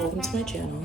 welcome to my channel.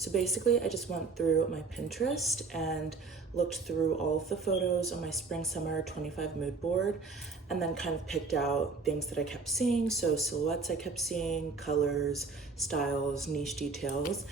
So basically I just went through my Pinterest and looked through all of the photos on my spring summer 25 mood board and then kind of picked out things that I kept seeing. So silhouettes I kept seeing, colors, styles, niche details.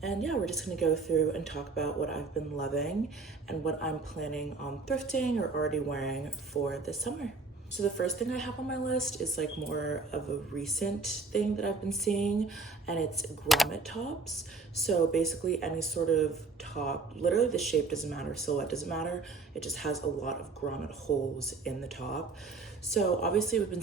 And yeah, we're just gonna go through and talk about what I've been loving and what I'm planning on thrifting or already wearing for this summer. So the first thing I have on my list is like more of a recent thing that I've been seeing, and it's grommet tops. So basically any sort of top, literally the shape doesn't matter, silhouette doesn't matter. It just has a lot of grommet holes in the top. So obviously we've been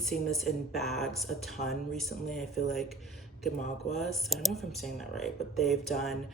seeing this in bags a ton recently. I feel like Gamaguas, I don't know if I'm saying that right, but they've done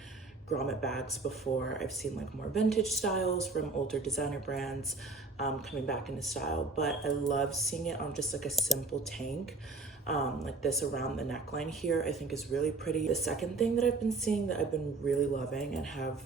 grommet bags before. I've seen like more vintage styles from older designer brands coming back into style, but I love seeing it on just like a simple tank like this around the neckline here. I think is really pretty. The second thing that I've been seeing that I've been really loving and have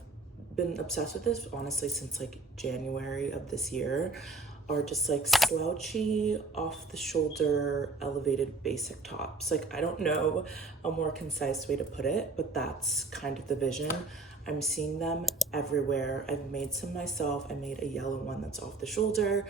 been obsessed with this honestly since like January of this year are just like slouchy, off the shoulder, elevated basic tops. Like I don't know a more concise way to put it, but that's kind of the vision. I'm seeing them everywhere. I've made some myself. I made a yellow one that's off the shoulder.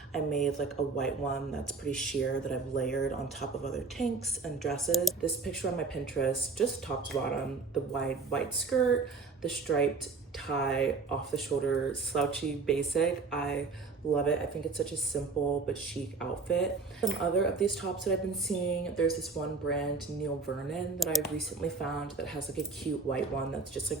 I made like a white one that's pretty sheer that I've layered on top of other tanks and dresses. This picture on my Pinterest, just top to bottom, the wide white skirt, the striped tie, off the shoulder, slouchy basic. I love it. I think it's such a simple but chic outfit. Some other of these tops that I've been seeing, there's this one brand, Neil Vernon, that I recently found that has like a cute white one that's just like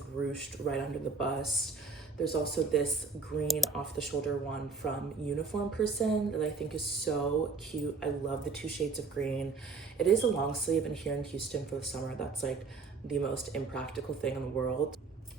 ruched right under the bust. There's also this green off the shoulder one from Uniform Person that I think is so cute. I love the two shades of green. It is a long sleeve, and here in Houston for the summer, that's like the most impractical thing in the world.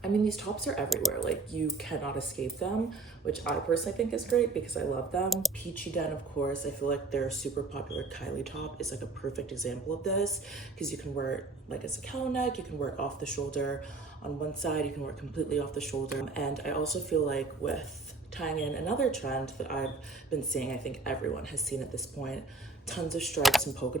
I mean, these tops are everywhere. Like you cannot escape them, which I personally think is great because I love them. Peachy Den, of course, I feel like their super popular Kylie top is like a perfect example of this because you can wear it like as a cowl neck, you can wear it off the shoulder on one side, you can wear it completely off the shoulder. And I also feel like with tying in another trend that I've been seeing, I think everyone has seen at this point, tons of stripes and polka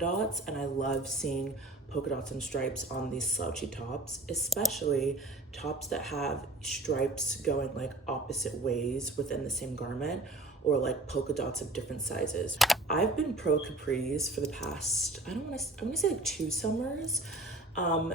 dots, and I love seeing polka dots and stripes on these slouchy tops, especially tops that have stripes going like opposite ways within the same garment, or like polka dots of different sizes. I've been pro capris for the past, I'm gonna say like 2 summers.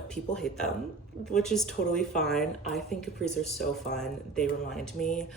People hate them, which is totally fine. I think capris are so fun. They remind me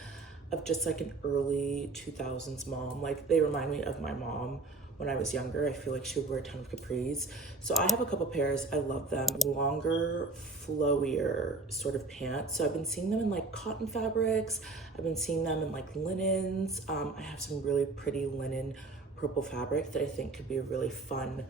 of just like an early 2000s mom. Like they remind me of my mom when I was younger. I feel like she would wear a ton of capris. So I have a couple pairs, I love them. Longer, flowier sort of pants. So I've been seeing them in like cotton fabrics. I've been seeing them in like linens. I have some really pretty linen purple fabric that I think could be a really fun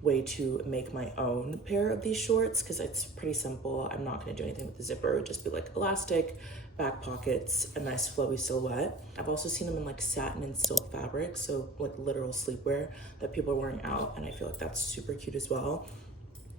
way to make my own pair of these shorts because it's pretty simple. I'm not gonna do anything with the zipper. It would just be like elastic, back pockets, a nice flowy silhouette. I've also seen them in like satin and silk fabric, so like literal sleepwear that people are wearing out, and I feel like that's super cute as well.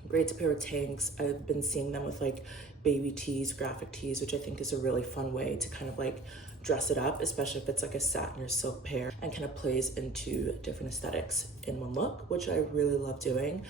Great to pair with tanks. I've been seeing them with like baby tees, graphic tees, which I think is a really fun way to kind of like dress it up, especially if it's like a satin or silk pair, and kind of plays into different aesthetics in one look, which I really love doing.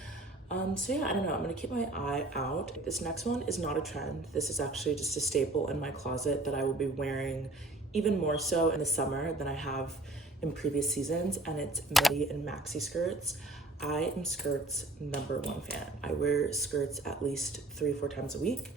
So yeah, I don't know, I'm gonna keep my eye out. This next one is not a trend. This is actually just a staple in my closet that I will be wearing even more so in the summer than I have in previous seasons, and it's midi and maxi skirts. I am skirts #1 fan. I wear skirts at least 3 or 4 times a week.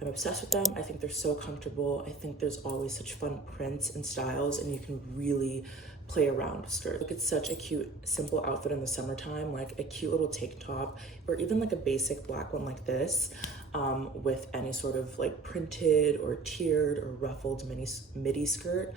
I'm obsessed with them. I think they're so comfortable. I think there's always such fun prints and styles, and you can really play around with skirts. Like it's such a cute, simple outfit in the summertime, like a cute little tank top, or even like a basic black one like this, with any sort of like printed or tiered or ruffled midi skirt.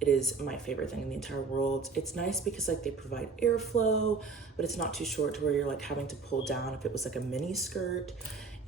It is my favorite thing in the entire world. It's nice because like they provide airflow, but it's not too short to where you're like having to pull down if it was like a mini skirt.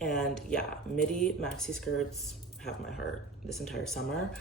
And yeah, midi maxi skirts have my heart this entire summer.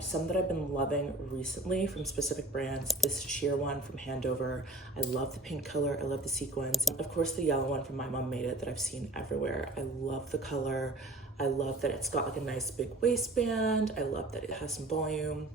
Some that I've been loving recently from specific brands, this sheer one from Handover. I love the pink color, I love the sequins. Of course, the yellow one from My Mom Made It that I've seen everywhere. I love the color. I love that it's got like a nice big waistband. I love that it has some volume.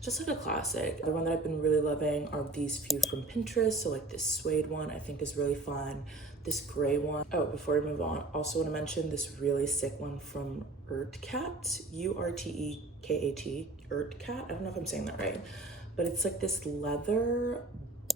Just like a classic. The one that I've been really loving are these few from Pinterest. So like this suede one I think is really fun. this gray one. Oh, before we move on, also want to mention this really sick one from Urtecat, U-R-T-E-K-A-T, Urtecat. I don't know if I'm saying that right, but it's like this leather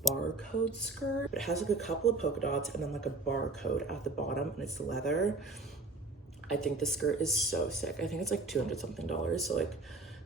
barcode skirt. It has like a couple of polka dots and then like a barcode at the bottom, and it's leather. I think the skirt is so sick. I think it's like $200 something, so like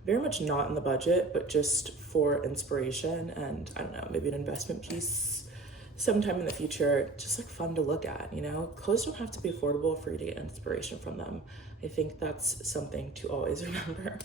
very much not in the budget, but just for inspiration and I don't know, maybe an investment piece sometime in the future, just like fun to look at, you know? Clothes don't have to be affordable for you to get inspiration from them. I think that's something to always remember.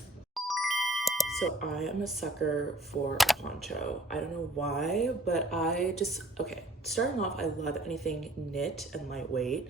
So I am a sucker for a poncho. I don't know why, but okay, starting off, I love anything knit and lightweight.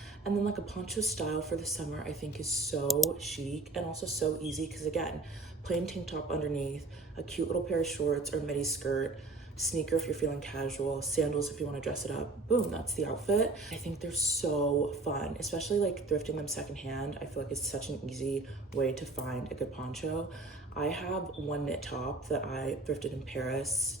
And then like a poncho style for the summer, I think is so chic and also so easy because again, plain tank top underneath, a cute little pair of shorts or midi skirt, sneaker if you're feeling casual, sandals if you want to dress it up, boom, that's the outfit. I think they're so fun, especially like thrifting them secondhand. I feel like it's such an easy way to find a good poncho. I have one knit top that I thrifted in Paris,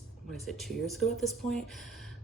2 years ago at this point?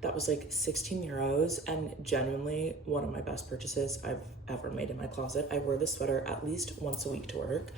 That was like 16 euros and genuinely one of my best purchases I've ever made in my closet. I wear this sweater at least once a week to work.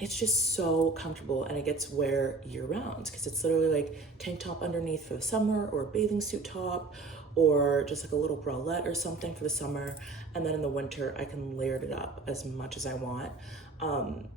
It's just so comfortable and it gets wear year round because it's literally like tank top underneath for the summer or a bathing suit top or just like a little bralette or something for the summer. And then in the winter, I can layer it up as much as I want.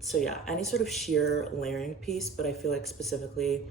So yeah, any sort of sheer layering piece, but I feel like specifically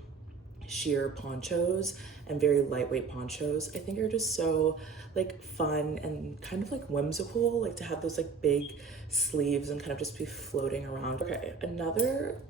sheer ponchos and very lightweight ponchos, I think are just so like fun and kind of like whimsical, like to have those like big sleeves and kind of just be floating around. Okay,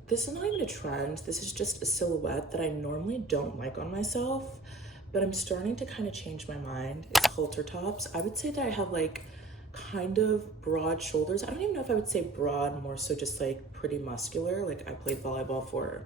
this is not even a trend, this is just a silhouette that I normally don't like on myself, but I'm starting to kind of change my mind, is halter tops. I would say that I have like kind of broad shoulders. I don't even know if I would say broad, more so just like pretty muscular. Like I played volleyball for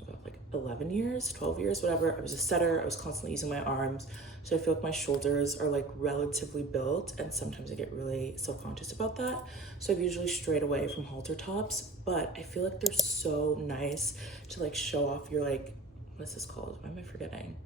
about like 11 years, 12 years, whatever. I was a setter, I was constantly using my arms. So I feel like my shoulders are like relatively built and sometimes I get really self-conscious about that. So I've usually strayed away from halter tops, but I feel like they're so nice to like show off your like, what's this called? Why am I forgetting?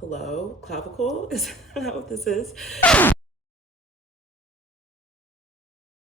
Hello? Clavicle? Is that what this is? I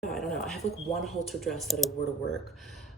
don't know. I have like one halter dress that I wore to work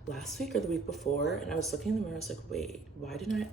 last week or the week before, and I was looking in the mirror, I was like, wait, why didn't I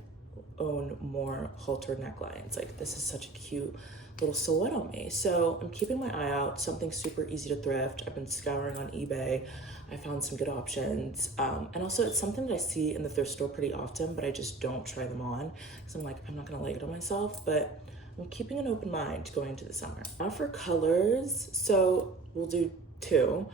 own more halter necklines? Like this is such a cute little silhouette on me. So I'm keeping my eye out, something super easy to thrift. I've been scouring on eBay. I found some good options. And also it's something that I see in the thrift store pretty often, but I just don't try them on because I'm like, I'm not gonna like it on myself, but I'm keeping an open mind going into the summer. Now for colors, so we'll do two.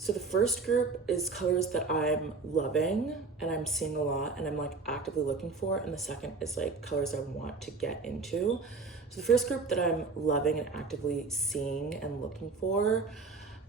So the first group is colors that I'm loving and I'm seeing a lot and I'm like actively looking for. And the second is like colors I want to get into. So the first group that I'm loving and actively seeing and looking for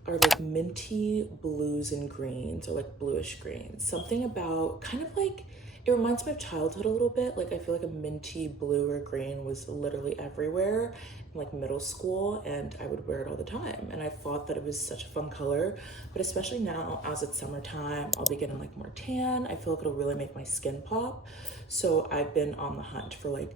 are like minty blues and greens or like bluish greens. Something about kind of like, it reminds me of childhood a little bit. Like I feel like a minty blue or green was literally everywhere in like middle school and I would wear it all the time. And I thought that it was such a fun color, but especially now as it's summertime, I'll be getting like more tan. I feel like it'll really make my skin pop. So I've been on the hunt for like,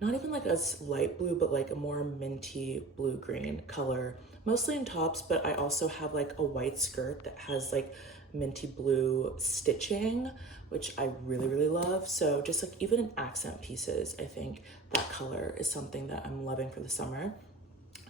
not even like a light blue, but like a more minty blue-green color, mostly in tops, but I also have like a white skirt that has like minty blue stitching, which I really, really love. So just like even in accent pieces, I think that color is something that I'm loving for the summer.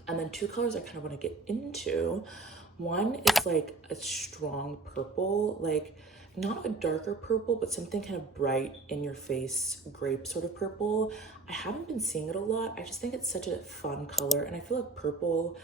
And then two colors I kind of want to get into. One is like a strong purple, like not a darker purple, but something kind of bright in your face, grape sort of purple. I haven't been seeing it a lot. I just think it's such a fun color. And I feel like purple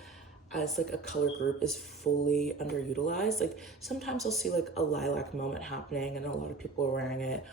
as like a color group is fully underutilized. Like sometimes I'll see like a lilac moment happening and a lot of people are wearing it.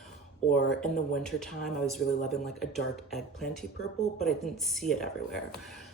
Or in the winter time, I was really loving like a dark eggplanty purple, but I didn't see it everywhere.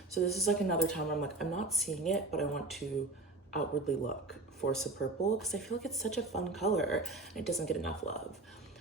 So this is like another time where I'm like, I'm not seeing it, but I want to outwardly look for some purple because I feel like it's such a fun color and it doesn't get enough love.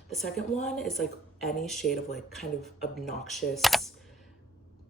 The second one is like any shade of like kind of obnoxious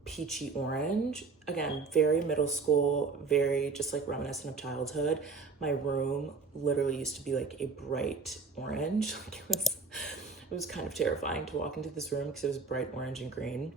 peachy orange. Again, very middle school, very just like reminiscent of childhood. My room literally used to be like a bright orange. Like it was kind of terrifying to walk into this room because it was bright orange and green.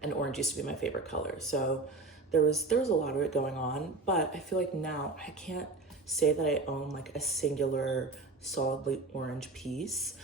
And orange used to be my favorite color. So there was a lot of it going on, but I feel like now I can't say that I own like a singular solidly orange piece.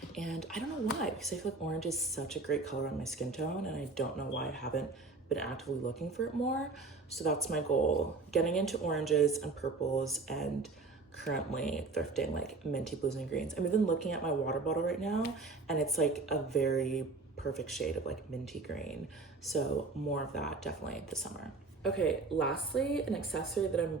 And I don't know why, because I feel like orange is such a great color on my skin tone, and I don't know why I haven't been actively looking for it more. So that's my goal, getting into oranges and purples, and currently thrifting like minty blues and greens. I'm even looking at my water bottle right now, and it's like a very perfect shade of like minty green. So more of that definitely this summer. Okay, lastly, an accessory that I'm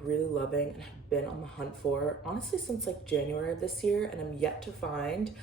really loving and have been on the hunt for, honestly, since like January of this year, and I'm yet to find,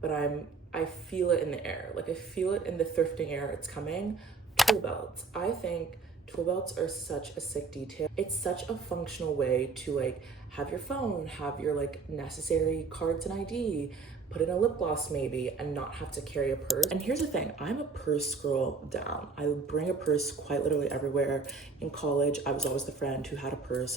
but I feel it in the air. Like I feel it in the thrifting air, it's coming. Tool belts. I think tool belts are such a sick detail. It's such a functional way to like have your phone, have your like necessary cards and ID, put in a lip gloss maybe, and not have to carry a purse. And here's the thing, I'm a purse girl down. I bring a purse quite literally everywhere. In college, I was always the friend who had a purse.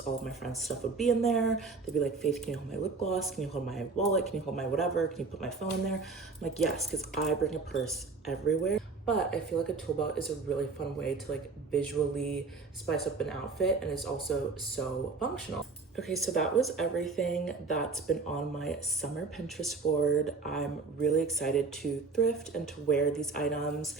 All of my friends' stuff would be in there. They'd be like, Faith, can you hold my lip gloss? Can you hold my wallet? Can you hold my whatever? Can you put my phone in there? I'm like, yes, because I bring a purse everywhere. But I feel like a tool belt is a really fun way to like visually spice up an outfit, and is also so functional. Okay, so that was everything that's been on my summer Pinterest board. I'm really excited to thrift and to wear these items,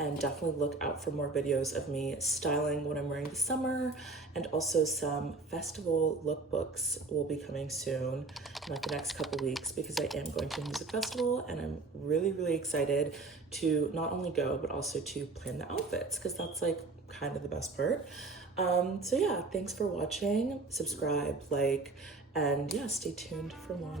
and definitely look out for more videos of me styling what I'm wearing this summer, and also some festival lookbooks will be coming soon in like the next couple weeks, because I am going to a music festival, and I'm really, really excited to not only go, but also to plan the outfits, because that's like kind of the best part. So yeah, thanks for watching, subscribe, like, and yeah, stay tuned for more on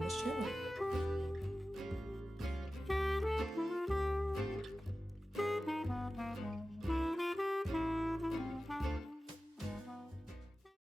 this channel.